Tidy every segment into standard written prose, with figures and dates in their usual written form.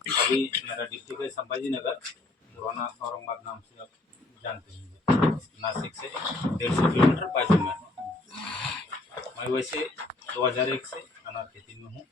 अभी मेरा डिस्ट्रिक्ट है संभाजी नगर, पुराना औरंगाबाद नाम से आप जानते हैं। नासिक से 150 किलोमीटर बाजू में। मैं वैसे 2001 से अनार खेती में हूँ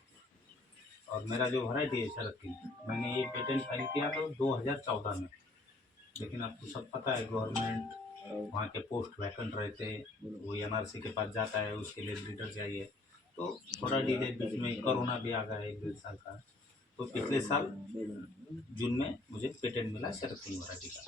और मेरा जो वैरायटी है शरद की, मैंने ये पेटेंट फाइल किया था 2014 में। लेकिन आपको सब पता है गवर्नमेंट वहाँ के पोस्ट वैकेंट रहते, वो एनआरसी के पास जाता है, उसके लिए ब्रीडर चाहिए, तो थोड़ा डिले, बीच में कोरोना भी आ गया 1 डेढ़ साल का। तो पिछले साल जून में मुझे पेटेंट मिला शरद किंग वैरायटी का।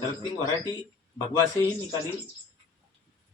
शरद किंग वैरायटी भगवा से ही निकाली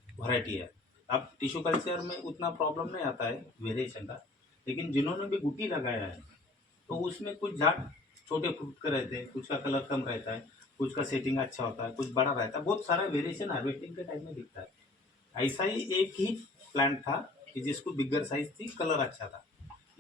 वैरायटी है। अब टिश्यू कल्चर में उतना प्रॉब्लम नहीं आता है वेरिएशन का, लेकिन जिन्होंने भी गुटी लगाया है तो उसमें कुछ झाड़ छोटे फ्रूट के रहते हैं, कुछ का कलर कम रहता है, कुछ का सेटिंग अच्छा होता है, कुछ बड़ा रहता है, बहुत सारा वेरिएशन हार्वेस्टिंग के टाइम में दिखता है। ऐसा ही एक ही प्लांट था कि जिसको बिगर साइज थी, कलर अच्छा था।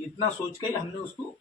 इतना सोच के हमने उसको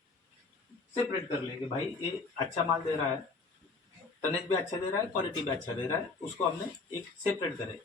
सेपरेट कर लिया कि भाई ये अच्छा माल दे रहा है, टनेज भी अच्छा दे रहा है, क्वालिटी भी अच्छा दे रहा है, उसको हमने एक सेपरेट करे।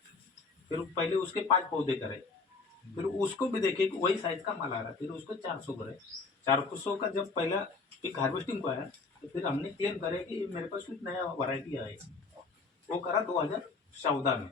फिर पहले उसके 5 पौधे करे, फिर उसको भी देखे कि वही साइज का माल आ रहा है, फिर उसको 400 करे। 400 का जब पहला पिक हार्वेस्टिंग को आया तो फिर हमने क्लेम करे कि मेरे पास कुछ नया वैरायटी है। वो करा 2014 में,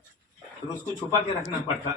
फिर उसको छुपा के रखना पड़ता।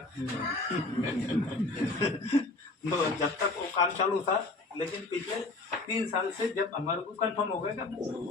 तो जब तक वो काम चालू था, लेकिन पिछले 3 साल से जब हमारे को कंफर्म हो गया कि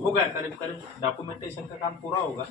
हो गया, करीब करीब डॉक्यूमेंटेशन का काम पूरा होगा,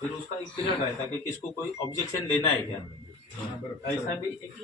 फिर उसका एक पीरियड रहता है कि किसको कोई ऑब्जेक्शन लेना है क्या, ऐसा भी एक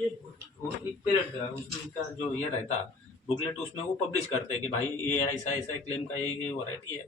एक पीरियड उसका जो ये रहता बुकलेट, उसमें वो पब्लिश करते हैं कि भाई ये ऐसा ऐसा क्लेम का ये वैरायटी है।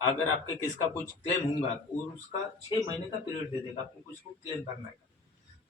अगर आपके किसका कुछ क्लेम होगा, उसका 6 महीने का पीरियड दे देगा आपको कुछ को क्लेम करने का।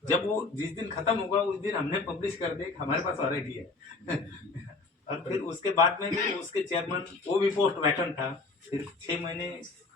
जब वो जिस दिन खत्म होगा उस दिन हमने पब्लिश कर दिया कि हमारे पास वैरायटी है। और फिर उसके बाद में भी उसके चेयरमैन, वो भी पोस्ट वैकेंट था, फिर 6 महीने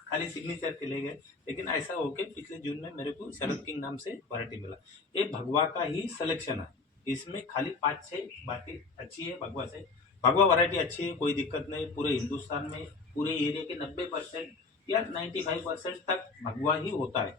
खाली सिग्नेचर के ले गए। लेकिन ऐसा होके पिछले जून में मेरे को शरद किंग नाम से वैरायटी मिला। ये भगवा का ही सिलेक्शन है, इसमें खाली 5-6 बातें अच्छी है भगवा से। भगवा वैरायटी अच्छी है, कोई दिक्कत नहीं। पूरे हिंदुस्तान में पूरे एरिया के 90% या 95% तक भगवा ही होता है।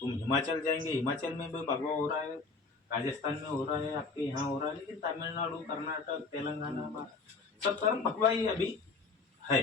तुम हिमाचल जाएंगे, हिमाचल में भी भगवा हो रहा है, राजस्थान में हो रहा है, आपके यहाँ हो रहा है, लेकिन तमिलनाडु, कर्नाटक, तेलंगाना सब तरफ भगवा ही अभी है।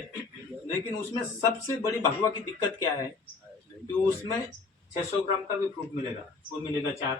लेकिन उसमें सबसे बड़ी भगवा की दिक्कत क्या है कि उसमें 600 ग्राम का भी फ्रूट मिलेगा, वो मिलेगा 4,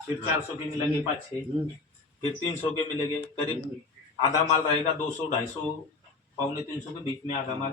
फिर 400 के मिलेंगे 5-6, फिर 300 के मिलेंगे, करीब आधा माल रहेगा 200-250, 250-300 के बीच में आधा माल,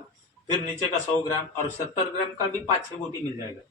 फिर नीचे का 100 ग्राम और 70 ग्राम का भी 5-6 बोटी मिल जाएगा।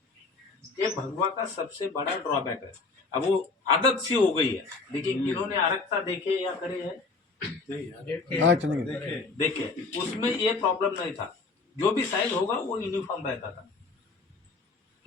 ये भगवा का सबसे बड़ा ड्रॉबैक है। अब वो आदत सी हो गई है, लेकिन किन्होंने आरक्षता देखे या करे है देखे, उसमें ये प्रॉब्लम नहीं था। जो भी साइज होगा वो यूनिफॉर्म रहता था,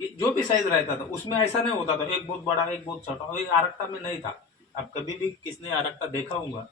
कि जो भी साइज रहता था उसमें ऐसा नहीं होता था एक बहुत बड़ा एक बहुत छोटा, ये आरक्षता में नहीं था। अब कभी भी किसने आरक्षता देखा होगा,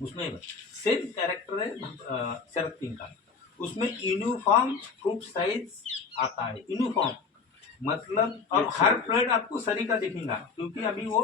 उसमें सेम कैरेक्टर है शरद किंग का। उसमें यूनिफॉर्म फ्रूट साइज आता है, यूनिफॉर्म मतलब, और हर फ्लड आपको सरी का दिखेगा, क्योंकि अभी वो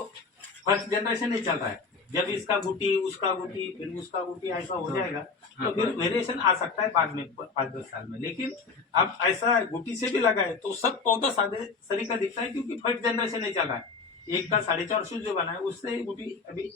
फर्स्ट जनरेशन ही चल रहा है। जब इसका गुटी, उसका गुटी, फिर उसका गुटी, ऐसा हो जाएगा तो फिर वेरिएशन आ सकता है बाद में 5-10 साल में। लेकिन अब ऐसा गुटी से भी लगा है तो सब पौधा सादे सरी का दिखता है, क्योंकि फर्स्ट जनरेशन ही चल रहा है। एक का 450 जो बना है उससे ही गुटी अभी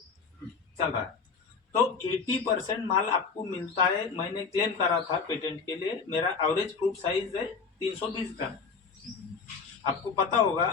चल रहा है। तो 80% माल आपको मिलता है। मैंने क्लेम करा था पेटेंट के लिए, मेरा एवरेज फ्रूट साइज है 320 ग्राम। आपको पता होगा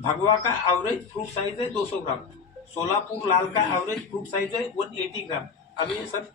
भगवा का एवरेज फ्रूट साइज है 200 ग्राम, सोलापुर लाल का एवरेज फ्रूट साइज है 180 ग्राम। अब ये सब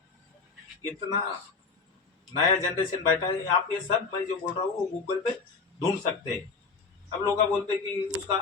इतना नया जनरेशन बैठा है, आप ये सब मैं जो बोल रहा हूँ वो गूगल पे ढूंढ सकते हैं। अब लोग बोलते हैं कि उसका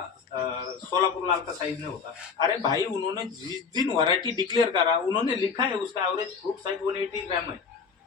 सोलापुर लाल का साइज नहीं होता। अरे भाई, उन्होंने जिस दिन वैरायटी डिक्लेयर करा उन्होंने लिखा है उसका एवरेज फ्रूट साइज 180 ग्राम है।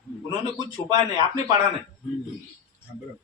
उन्होंने कुछ छुपा नहीं, आपने पढ़ा नहीं।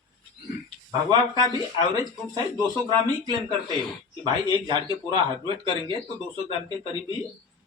भगवा का भी एवरेज फ्रूट साइज 200 ग्राम ही क्लेम करते हो कि भाई एक झाड़ के पूरा हार्वेस्ट करेंगे तो 200 ग्राम के करीब ही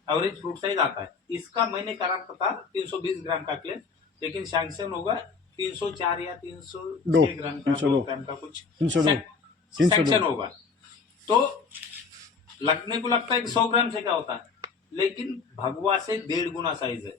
एवरेज फ्रूट साइज आता है। इसका मैंने करा था 320 ग्राम का क्लेम, लेकिन सैंक्शन होगा 304 या 306 ग्राम का, 2 ग्राम का कुछ सैंक्शन होगा। तो लगने को लगता है कि 100 ग्राम से क्या होता है, लेकिन भगवा से 1.5 गुना साइज है।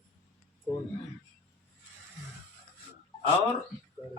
और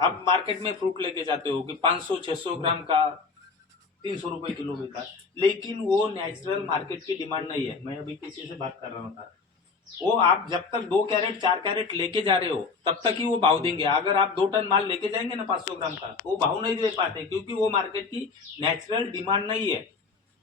अब मार्केट में फ्रूट लेके जाते हो कि 500-600 ग्राम का 300 रुपए किलो बिका, लेकिन वो नेचुरल मार्केट की डिमांड नहीं है। मैं अभी किसी से बात कर रहा था, वो आप जब तक 2 कैरेट 4 कैरेट लेके जा रहे हो तब तक ही वो भाव देंगे। अगर आप 2 टन माल लेके जाएंगे ना 500 ग्राम का, वो भाव नहीं दे पाते, क्योंकि वो मार्केट की नेचुरल डिमांड नहीं है।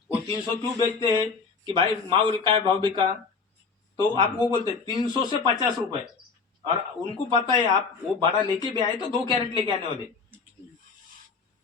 वो 300 क्यों बेचते हैं कि भाई माल का भाव बिका, तो आप वो बोलते 300 से 50 रुपए, और उनको पता है आप वो बड़ा लेके भी आए तो 2 कैरेट लेके आने वाले।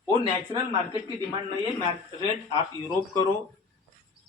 वो नेचुरल मार्केट की डिमांड नहीं है। रेट आप यूरोप करो,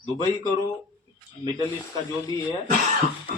दुबई करो, मिडल ईस्ट का जो भी है,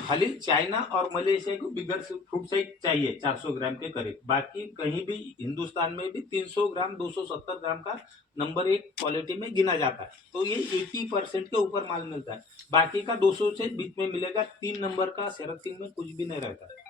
खाली चाइना और मलेशिया को बिगर फ्रूट साइज चाहिए 400 ग्राम के करीब। बाकी कहीं भी हिंदुस्तान में भी 300 ग्राम 270 ग्राम का नंबर 1 क्वालिटी में गिना जाता है। तो ये 80% के ऊपर माल मिलता है। बाकी का 200 से बीच में मिलेगा। 3 नंबर का शरद सिंह में कुछ भी नहीं रहता है।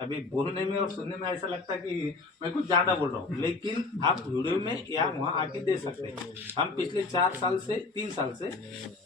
अभी बोलने में और सुनने में ऐसा लगता है कि मैं कुछ ज्यादा बोल रहा हूँ, लेकिन आप वीडियो में या वहाँ आके दे सकते हैं। हम पिछले 3 साल से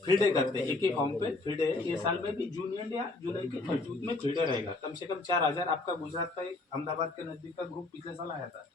फील्डे करते हैं, एक ही फॉर्म पे फील्डे है। ये साल में भी जून एंड या जुलाई के फर्स्ट वीक में फील्डे रहेगा। कम से कम 4000 आपका गुजरात का एक अहमदाबाद के नजदीक का ग्रुप पिछले साल आया था,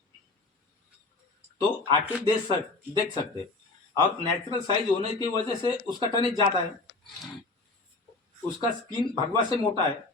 तो आके देख सकते। और नेचुरल साइज होने की वजह से उसका टनेज ज्यादा है, उसका स्किन भगवा से मोटा है,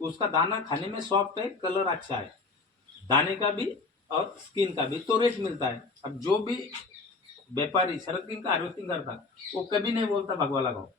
उसका दाना खाने में सॉफ्ट है, कलर अच्छा है दाने का भी और स्किन का भी, तो रेट मिलता है। अब जो भी व्यापारी शरद सिंह का हार्वेस्टिंग करता वो कभी नहीं बोलता भगवा लगाओ।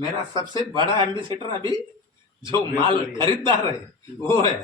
मेरा सबसे बड़ा एम्बेसडर अभी जो माल खरीददार है वो है।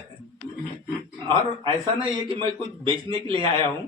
और ऐसा नहीं है कि मैं कुछ बेचने के लिए आया हूँ,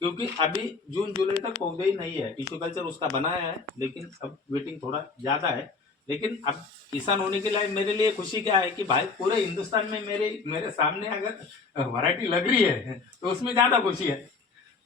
क्योंकि अभी जून जुलाई तक पौधे ही नहीं है। टिश्यू कल्चर उसका बनाया है, लेकिन अब वेटिंग थोड़ा ज्यादा है। लेकिन अब किसान होने के लिए मेरे लिए खुशी क्या है कि भाई पूरे हिंदुस्तान में मेरे सामने अगर वैरायटी लग रही है तो उसमें ज्यादा खुशी है।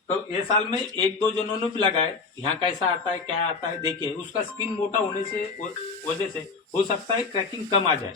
तो ये साल में 1-2 जनों ने भी लगाए, यहाँ कैसा आता है क्या आता है देखिए। उसका स्किन मोटा होने से वजह से हो सकता है क्रैकिंग कम आ जाए,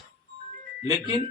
लेकिन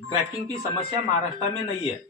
क्रैकिंग की समस्या महाराष्ट्र में नहीं है,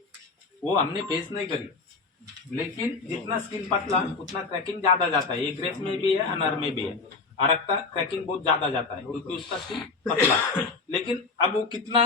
वो हमने फेस नहीं करी। लेकिन जितना स्किन पतला उतना क्रैकिंग ज्यादा जाता है। ये ग्रेप में भी है, अनार में भी है। अरक का क्रैकिंग बहुत ज्यादा जाता है क्योंकि उसका स्किन पतला। लेकिन अब वो कितना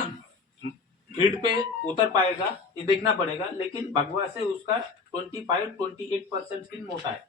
फील्ड पे उतर पाएगा ये देखना पड़ेगा। लेकिन भगवा से उसका 25-28% स्किन मोटा है,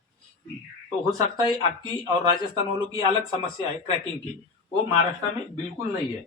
तो हो सकता है आपकी और राजस्थान वालों की अलग समस्या है क्रैकिंग की, वो महाराष्ट्र में बिल्कुल नहीं है।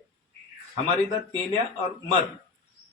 हमारे इधर तेलिया और मर,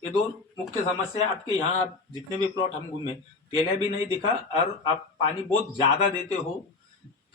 ये दो मुख्य समस्या। आपके यहाँ आप जितने भी प्लॉट हम घूमे, तेलिया भी नहीं दिखा, और आप पानी बहुत ज्यादा देते हो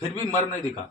फिर भी मर नहीं दिखा।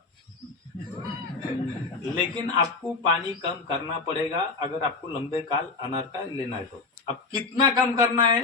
लेकिन आपको पानी कम करना पड़ेगा अगर आपको लंबे काल अनार का लेना है तो। अब कितना कम करना है,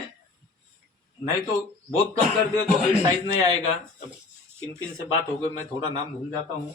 नहीं तो बहुत कम कर दिया तो फिर साइज नहीं आएगा। अब किन किन से बात हो गई, मैं थोड़ा नाम भूल जाता हूँ।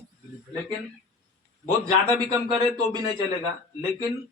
लेकिन बहुत ज्यादा भी कम करे तो भी नहीं चलेगा, लेकिन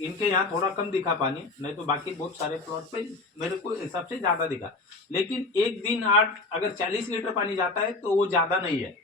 इनके यहाँ थोड़ा कम दिखा पानी, नहीं तो बाकी बहुत सारे प्लॉट पे मेरे को हिसाब से ज्यादा दिखा। लेकिन एक दिन 8 अगर 40 लीटर पानी जाता है तो वो ज्यादा नहीं है।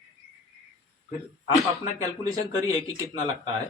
फिर आप अपना कैलकुलेशन करिए कि कितना लगता है।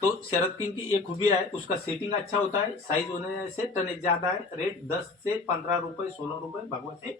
तो शरद किंग की एक खूबिया है, उसका सेटिंग अच्छा होता है, साइज होने से टनेज ज्यादा है, रेट 10 से 15 रुपए 16 रुपए भगवा से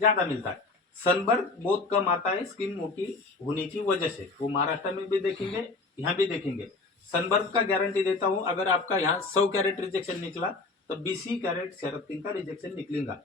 ज्यादा मिलता है। सनबर्न बहुत कम आता है स्किन मोटी होने की वजह से, वो महाराष्ट्र में भी देखेंगे यहाँ भी देखेंगे। सनबर्न का गारंटी देता हूं, अगर आपका यहाँ 100 कैरेट रिजेक्शन निकला तो 20 कैरेट शरद किंग का रिजेक्शन निकलेगा।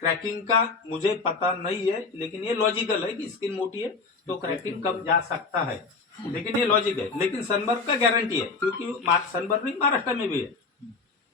क्रैकिंग का मुझे पता नहीं है, लेकिन ये लॉजिकल है कि स्किन मोटी है तो क्रैकिंग कम जा सकता है, लेकिन ये लॉजिक है। लेकिन सनबर्न का गारंटी है, क्योंकि सनबर्निंग महाराष्ट्र में भी है।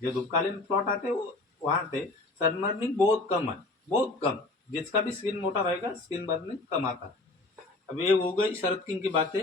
जो धूपकालीन प्लॉट आते हैं वो वहां से सनबर्निंग बहुत कम है, बहुत कम। जिसका भी स्किन मोटा रहेगा स्किन बर्निंग कम आता है। अब ये हो गई शरद किंग की बातें।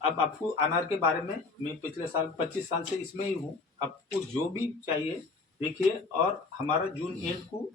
अब आपको अनार के बारे में, मैं पिछले साल 25 साल से इसमें ही हूँ, आपको जो भी चाहिए देखिए। और हमारा जून एंड को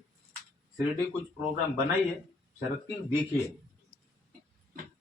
शिरडी कुछ प्रोग्राम बनाइए, शरद किंग देखिए।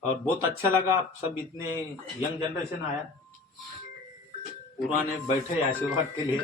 और बहुत अच्छा लगा, आप सब इतने यंग जनरेशन आया, पुराने बैठे आशीर्वाद के लिए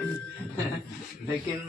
लेकिन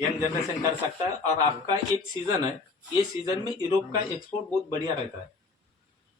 यंग जनरेशन कर सकता है। और आपका एक सीजन है, ये सीजन में यूरोप का एक्सपोर्ट बहुत बढ़िया रहता है।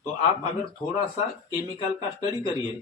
तो आप अगर थोड़ा सा केमिकल का स्टडी करिए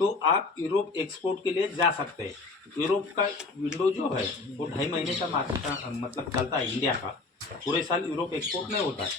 तो आप यूरोप एक्सपोर्ट के लिए जा सकते हैं। यूरोप का विंडो जो है वो 2.5 महीने का मतलब चलता है इंडिया का, पूरे साल यूरोप एक्सपोर्ट नहीं होता है।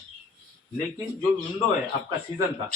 लेकिन जो विंडो है आपका सीजन का,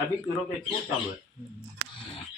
अभी यूरोप एक्सपोर्ट चालू है।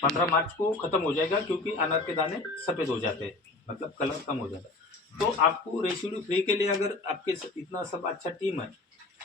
15 मार्च को खत्म हो जाएगा, क्योंकि अनार के दाने सफेद हो जाते हैं, मतलब कलर कम हो जाता है। तो आपको रेसिड्यू फ्री के लिए, अगर आपके इतना सब अच्छा टीम है,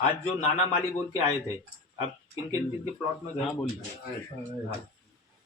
आज जो नाना माली बोल के आए थे, आप किन किन के प्लॉट में गए? हाँ बोलिए। हाँ।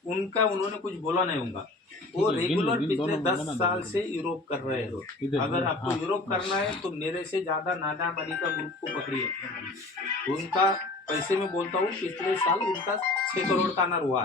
उनका उन्होंने कुछ बोला नहीं होगा। वो रेगुलर पिछले 10 साल से यूरोप कर रहे हैं। अगर आपको यूरोप करना है तो मेरे से ज्यादा नाना अमेरिका ग्रुप को पकड़िए। उनका पैसे में बोलता हूँ, पिछले साल उनका 6 करोड़ का नर हुआ,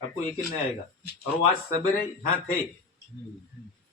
आपको यकीन नहीं आएगा। और वो आज सवेरे यहाँ थे,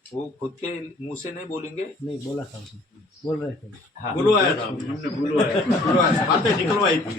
वो खुद के मुंह से नहीं बोलेंगे। नहीं बोला था उसने, बोल रहे थे। हाँ, बुलवाया था हमने, बुलवाया बातें निकलवाई थी।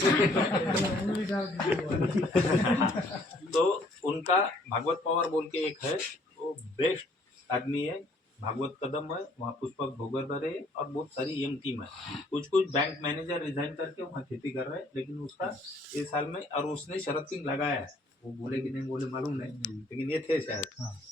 तो उनका भागवत पवार बोल के एक है, वो बेस्ट आदमी है। भागवत कदम है, वहाँ पुष्पक भोगरदर है और बहुत सारी यंग टीम है। कुछ बैंक मैनेजर रिजाइन करके वहाँ खेती कर रहे हैं, लेकिन उसका इस साल में, और उसने शरद सिंह लगाया है। वो बोले कि नहीं बोले मालूम नहीं, लेकिन ये थे शायद।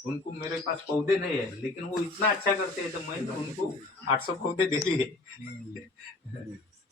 उनको मेरे पास पौधे नहीं है, लेकिन वो इतना अच्छा करते हैं तो मैं उनको 800 पौधे दे दिए।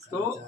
तो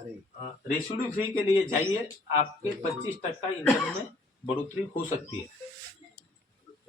रेसिड्यू फ्री के लिए जाइए, आपके 25% इनकम में बढ़ोतरी हो सकती है।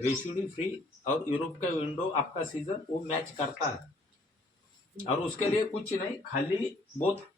रेसिड्यू फ्री और यूरोप का विंडो आपका सीजन वो मैच करता है। और उसके लिए कुछ नहीं, खाली बहुत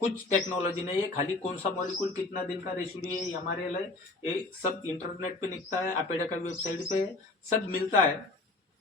कुछ टेक्नोलॉजी नहीं है, खाली कौन सा मॉलिक्यूल कितना दिन का रेसिड्यू है हमारे लिए, ये सब इंटरनेट पे निकलता है, अपेडा का वेबसाइट पे सब मिलता है।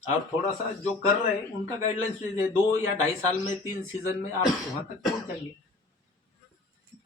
और थोड़ा सा जो कर रहे हैं उनका गाइडलाइंस लीजिए, 2 या 2.5 साल में 3 सीजन में आप वहां तक पहुंच जाएंगे।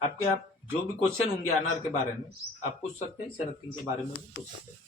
आपके आप जो भी क्वेश्चन होंगे अनार के बारे में आप पूछ सकते हैं, शरद सिंह के बारे में भी पूछ सकते हैं।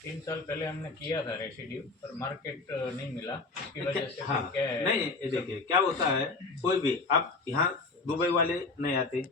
3 साल पहले हमने किया था रेसिड्यू, पर मार्केट नहीं मिला, इसकी वजह से हाँ, क्या है? नहीं देखिए क्या होता है, कोई भी आप यहाँ दुबई वाले नहीं आते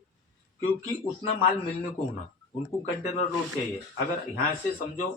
क्योंकि उतना माल मिलने को होना, उनको कंटेनर रोड चाहिए। अगर यहाँ से समझो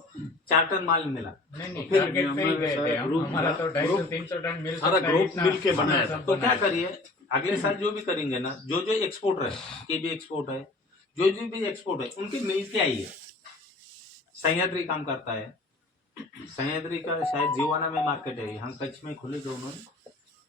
4 टन माल मिला, नहीं टारगेट पे ही गए थे हम, हमारा तो 250-300 टन मिल सकता है, ग्रुप मिल के बनाया था। तो क्या करिए, अगले साल जो भी करेंगे ना, जो एक्सपोर्टर है, के भी एक्सपोर्ट है, जो भी एक्सपोर्ट है, उनके मिलते आइए। सह्याद्री काम करता है, सह्याद्री का शायद जीवाना में मार्केट है, यहाँ कच्छ में खुले जो उन्होंने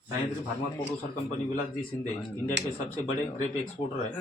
सह्याद्री फार्मर प्रोड्यूसर कंपनी, विलास जी शिंदे इंडिया के सबसे बड़े ग्रेप एक्सपोर्टर है।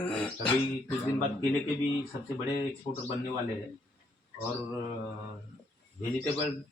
अभी कुछ दिन बाद केले के भी सबसे बड़े एक्सपोर्टर बनने वाले हैं। और वेजिटेबल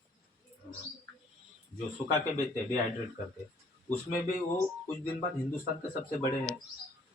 जो सुखा के बेचते हैं, डिहाइड्रेट करते हैं, उसमें भी वो कुछ दिन बाद हिंदुस्तान के सबसे बड़े हैं।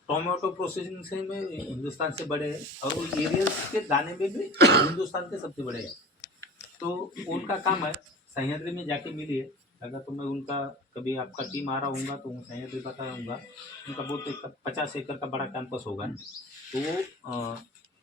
टोमेटो प्रोसेसिंग से में हिंदुस्तान से बड़े हैं, और वो एरियल्स के दाने में भी हिंदुस्तान के सबसे बड़े हैं। तो उनका काम है, सह्याद्री में जाके मिलिए। अगर तो मैं उनका कभी आपका टीम आ रहा होगा तो सह्याद्री बताऊँगा। उनका बहुत 50 एकड़ का बड़ा कैंपस होगा। तो वो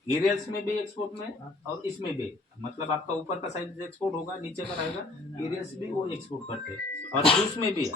एरियल्स में भी एक्सपोर्ट में और इसमें भी, मतलब आपका ऊपर का साइड एक्सपोर्ट होगा, नीचे का रहेगा एरियल्स भी वो एक्सपोर्ट करते हैं। और जूस में भी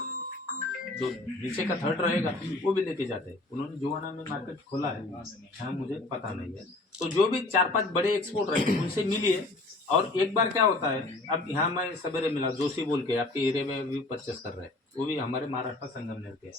जो नीचे का थर्ड रहेगा वो भी लेके जाते हैं। उन्होंने जोवाना में मार्केट खोला है, हाँ मुझे पता नहीं है। तो जो भी 4-5 बड़े एक्सपोर्ट रहे उनसे मिलिए। और एक बार क्या होता है, अब यहाँ मैं सवेरे मिला जोशी बोल के, आपके एरिया में भी परचेस कर रहे हैं, वो भी हमारे महाराष्ट्र संगमनेर के।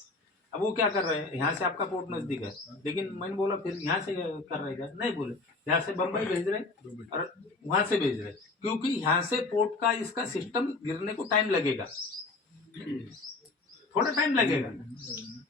अब वो क्या कर रहे हैं, यहाँ से आपका पोर्ट नजदीक है, लेकिन मैंने बोला फिर यहाँ से कर रहे हैं, नहीं बोले यहाँ से बम्बई भेज रहे और वहां से भेज रहे, क्योंकि यहाँ से पोर्ट का इसका सिस्टम गिरने को टाइम लगेगा, थोड़ा टाइम लगेगा।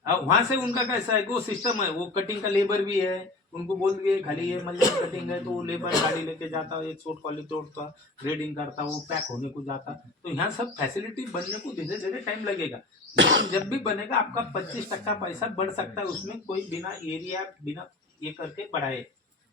अब वहां से उनका कैसा है, वो सिस्टम है, वो कटिंग का लेबर भी है, उनको बोल दिए खाली ये मल्लिक कटिंग है, तो वो लेबर गाड़ी लेके जाता, एक शॉर्ट क्वालिटी तोड़ता, ग्रेडिंग करता, वो पैक होने को जाता। तो यहाँ सब फैसिलिटी बनने को धीरे धीरे टाइम लगेगा, लेकिन जब भी बनेगा आपका 25% पैसा बढ़ सकता है। उसमें कोई बिना एरिया बिना ये करके बढ़ाए,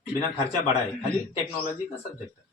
बिना खर्चा बढ़ाए, खाली टेक्नोलॉजी का सब्जेक्ट है।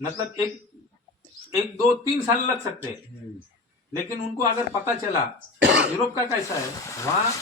मतलब एक 2-3 साल लग सकते हैं, लेकिन उनको अगर पता चला यूरोप का कैसा है, वहाँ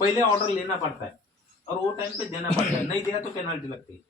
पहले ऑर्डर लेना पड़ता है और वो टाइम पे देना पड़ता है, नहीं दिया तो पेनल्टी लगती है।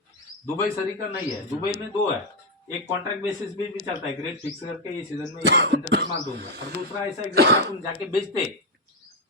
दुबई सरी का नहीं है, दुबई में 2 है, एक कॉन्ट्रैक्ट बेसिस भी चलता है, ग्रेड फिक्स करके ये सीजन में ये कंटेनर माल दूंगा, और दूसरा ऐसा एग्जाम्पल तुम जाके बेचते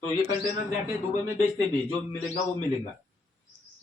तो ये कंटेनर जाके दुबई में बेचते भी, जो मिलेगा वो मिलेगा।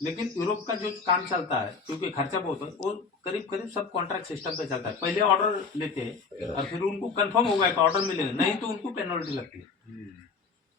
लेकिन यूरोप का जो काम चलता है, क्योंकि खर्चा बहुत है, वो करीब सब कॉन्ट्रैक्ट सिस्टम पे चलता है। पहले ऑर्डर लेते हैं और फिर उनको कंफर्म होगा कि ऑर्डर मिलेगा, नहीं तो उनको पेनल्टी लगती है।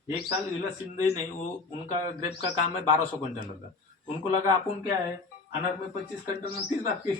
एक साल विलास शिंदे नहीं, वो उनका ग्रेप का काम है 1200 कंटेनर का, उनको लगा अपन क्या है अनार में 25 कंटेनर 30 लाख की,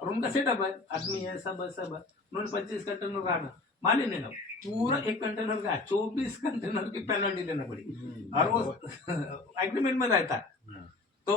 और उनका सेटअप है, आदमी है, सब है, उन्होंने 25 कंटेनर रखा, माल ही नहीं ना, पूरा एक कंटेनर का 24 कंटेनर की पेनल्टी देना पड़ी, और वो एग्रीमेंट में रहता है। तो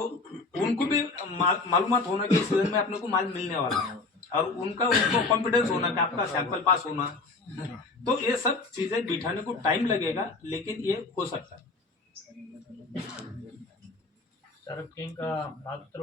उनको भी मालूमात होना कि इस सीजन में अपने को माल मिलने वाला है, और उनको कॉन्फिडेंस होना कि आपका सैंपल पास होना। तो ये सब चीजें बिठाने को टाइम लगेगा, लेकिन ये हो सकता है। शरद सिंह का मात्र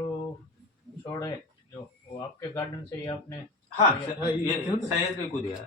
छोड़ है जो वो आपके गार्डन से ही आपने हाँ ये ये शहर पे को दिया है।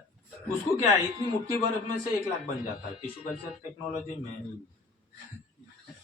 उसको क्या है, इतनी मुट्ठी बर्फ में से 1 लाख बन जाता है टिश्यू कल्चर टेक्नोलॉजी में।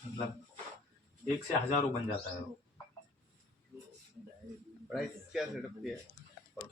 मतलब 1 से हजारों बन जाता है वो। प्राइस क्या सेटअप किया है?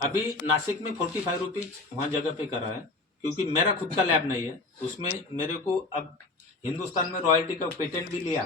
अभी नासिक में 45 रुपीज वहाँ जगह पे करा है, क्योंकि मेरा खुद का लैब नहीं है। उसमें मेरे को अब हिंदुस्तान में रॉयल्टी का पेटेंट भी लिया,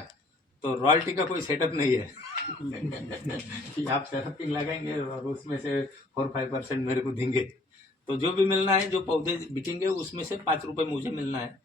तो रॉयल्टी का कोई सेटअप नहीं है कि आप सेटअपिंग लगाएंगे और उसमें से 4-5% मेरे को देंगे। तो जो भी मिलना है, जो पौधे बिकेंगे उसमें से 5 रुपए मुझे मिलना है।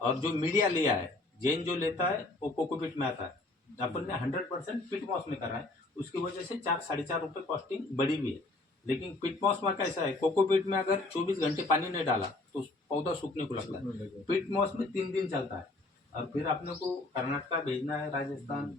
और जो मीडिया लिया है, जैन जो लेता है वो कोकोपीट में आता है। अपन ने 100% पिट मॉस में करा है, उसकी वजह से 4-4.5 रुपए कॉस्टिंग बढ़ी हुई है। लेकिन पिट मॉस में कैसा है, कोकोपीट में अगर 24 घंटे पानी नहीं डाला तो पौधा सूखने को लगता है। पिट मॉस में 3 दिन चलता है, और फिर अपने को कर्नाटका भेजना है, राजस्थान,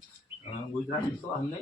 गुजरात, तो हमने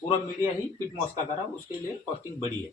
पूरा मीडिया ही पिट मॉस का करा, उसके लिए कॉस्टिंग बढ़ी है।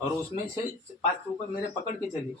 और उसमें से 5 रुपए मेरे पकड़ के चलिए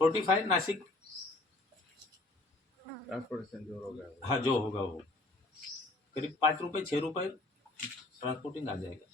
45 नासिक, ट्रांसपोर्टेशन जो होगा वो। हाँ जो होगा वो करीब 5 रुपए 6 रुपए ट्रांसपोर्टिंग आ जाएगा।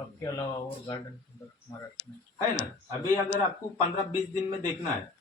आपके अलावा और गार्डन महाराष्ट्र में है ना। अभी अगर आपको 15-20 दिन में देखना है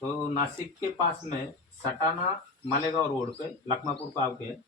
तो नासिक के पास में सटाना मालेगांव रोड पे लखमापुर का आके है,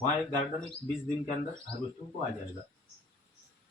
वहाँ एक गार्डन 20 दिन के अंदर हार्वेस्टिंग को आ जाएगा।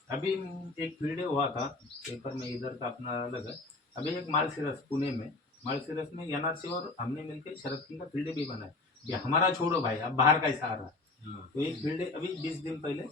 अभी एक फील्ड डे हुआ था पेपर में, इधर का अपना अलग है। अभी एक मालसीरस पुणे में, मालसीरस में एनआरसी और हमने मिलकर शरद सिंह का फील्ड डे भी बनाया कि हमारा छोड़ो भाई, अब बाहर का ही सहारा। तो एक फील्ड डे अभी 20 दिन पहले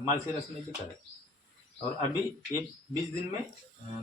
मालसीरस में भी करे। और अभी एक 20 दिन में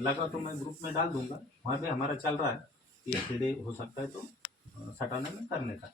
लगा तो मैं ग्रुप में डाल दूंगा, वहाँ पे हमारा चल रहा है कि फील्ड डे हो सकता है तो सटाने में करने का।